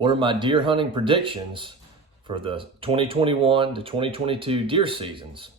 What are my deer hunting predictions for the 2021 to 2022 deer seasons?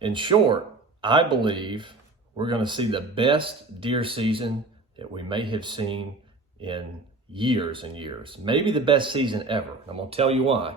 In short, I believe we're going to see the best deer season that we may have seen in years and years. Maybe the best season ever. I'm going to tell you why.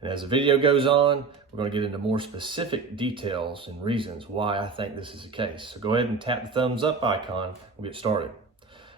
And as the video goes on, we're going to get into more specific details and reasons why I think this is the case. So go ahead and tap the thumbs up icon. We'll get started.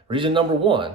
Reason number one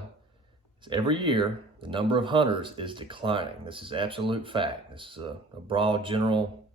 is every year, the number of hunters is declining. This is absolute fact. This is a broad general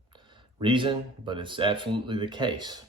reason, but it's absolutely the case.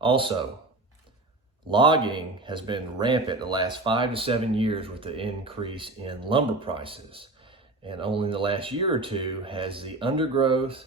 Also, logging has been rampant the last 5 to 7 years with the increase in lumber prices. And only in the last year or two has the undergrowth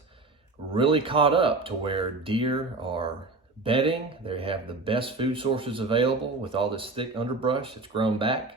really caught up to where deer are bedding. They have the best food sources available with all this thick underbrush that's grown back,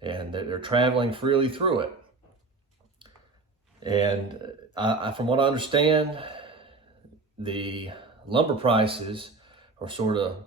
and they're traveling freely through it. And from what I understand, the lumber prices are sort of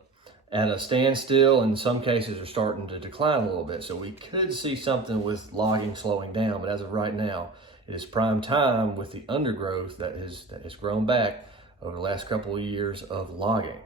at a standstill, and in some cases are starting to decline a little bit. So we could see something with logging slowing down, but as of right now, it is prime time with the undergrowth that has grown back over the last couple of years of logging.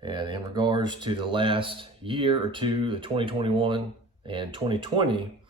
And in regards to the last year or two, the 2021 and 2020,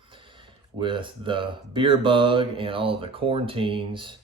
with the beer bug and all of the quarantines,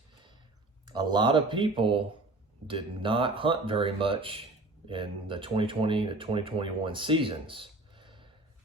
a lot of people did not hunt very much in the 2020 to 2021 seasons.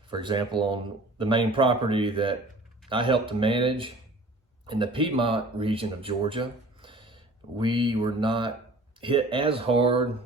For example, on the main property that I helped to manage in the Piedmont region of Georgia, we were not hit as hard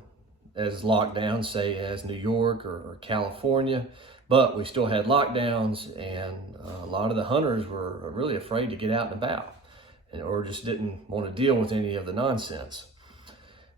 as lockdowns, say as New York or California, but we still had lockdowns, and a lot of the hunters were really afraid to get out and about, or just didn't want to deal with any of the nonsense.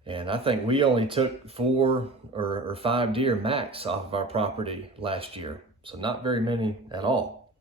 And I think we only took 4 or 5 deer max off of our property last year. So not very many at all.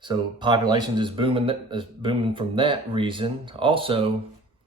So population is booming from that reason. Also,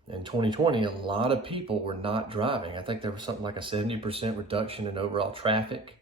in 2020, a lot of people were not driving. I think there was something like a 70% reduction in overall traffic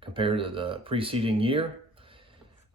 compared to the preceding year.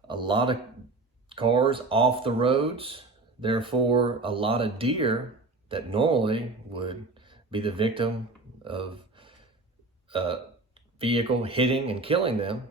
A lot of cars off the roads. Therefore, a lot of deer that normally would be the victim of a vehicle hitting and killing them,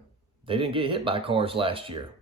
they didn't get hit by cars last year.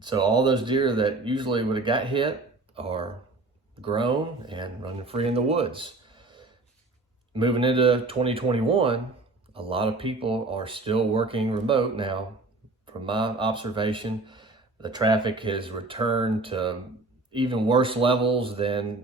So all those deer that usually would have got hit are grown and running free in the woods. Moving into 2021, a lot of people are still working remote now. From my observation, the traffic has returned to even worse levels than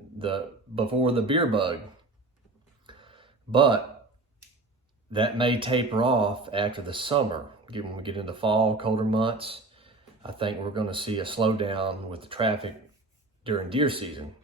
before the beer bug. But that may taper off after the summer. When we get into fall, colder months, I think we're going to see a slowdown with the traffic during deer season.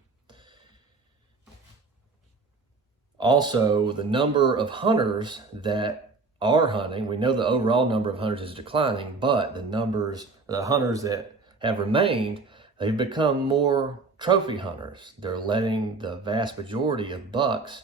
Also, the number of hunters that are hunting, we know the overall number of hunters is declining, but the hunters that have remained, they've become more trophy hunters. They're letting the vast majority of bucks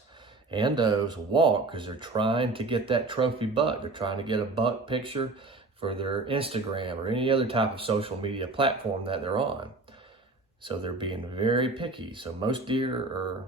and does walk because they're trying to get that trophy buck. They're trying to get a buck picture for their Instagram or any other type of social media platform that they're on. So they're being very picky. So most deer are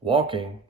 walking,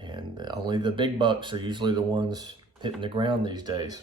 and only the big bucks are usually the ones hitting the ground these days.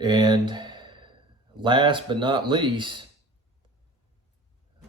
And last but not least,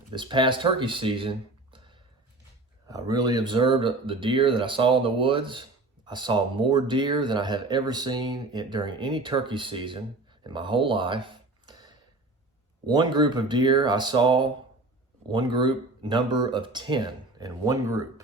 this past turkey season, I really observed the deer that I saw in the woods. I saw more deer than I have ever seen during any turkey season in my whole life. One group of deer I saw, one group number of 10 in one group.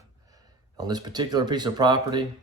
On this particular piece of property,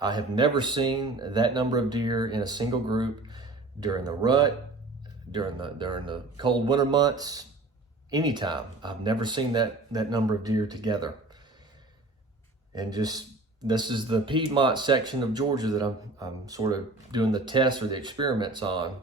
I have never seen that number of deer in a single group during the rut, during the cold winter months, anytime. I've never seen that number of deer together. And this is the Piedmont section of Georgia that I'm sort of doing the tests or the experiments on,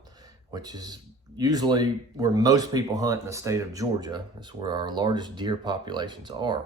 which is usually where most people hunt in the state of Georgia. That's where our largest deer populations are.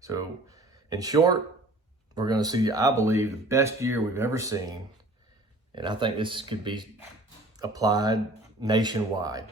So in short, we're going to see, I believe, the best year we've ever seen And I think this could be applied nationwide.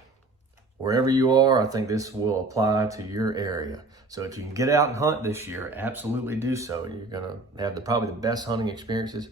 Wherever you are, I think this will apply to your area. So if you can get out and hunt this year, absolutely do so. You're gonna have probably the best hunting experiences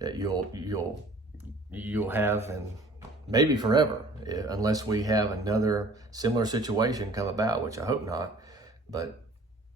that you'll have, and maybe forever, unless we have another similar situation come about, which I hope not, but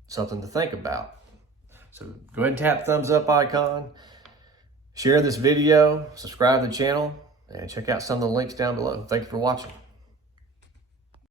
something to think about. So go ahead and tap the thumbs up icon, share this video, subscribe to the channel, and check out some of the links down below. Thank you for watching.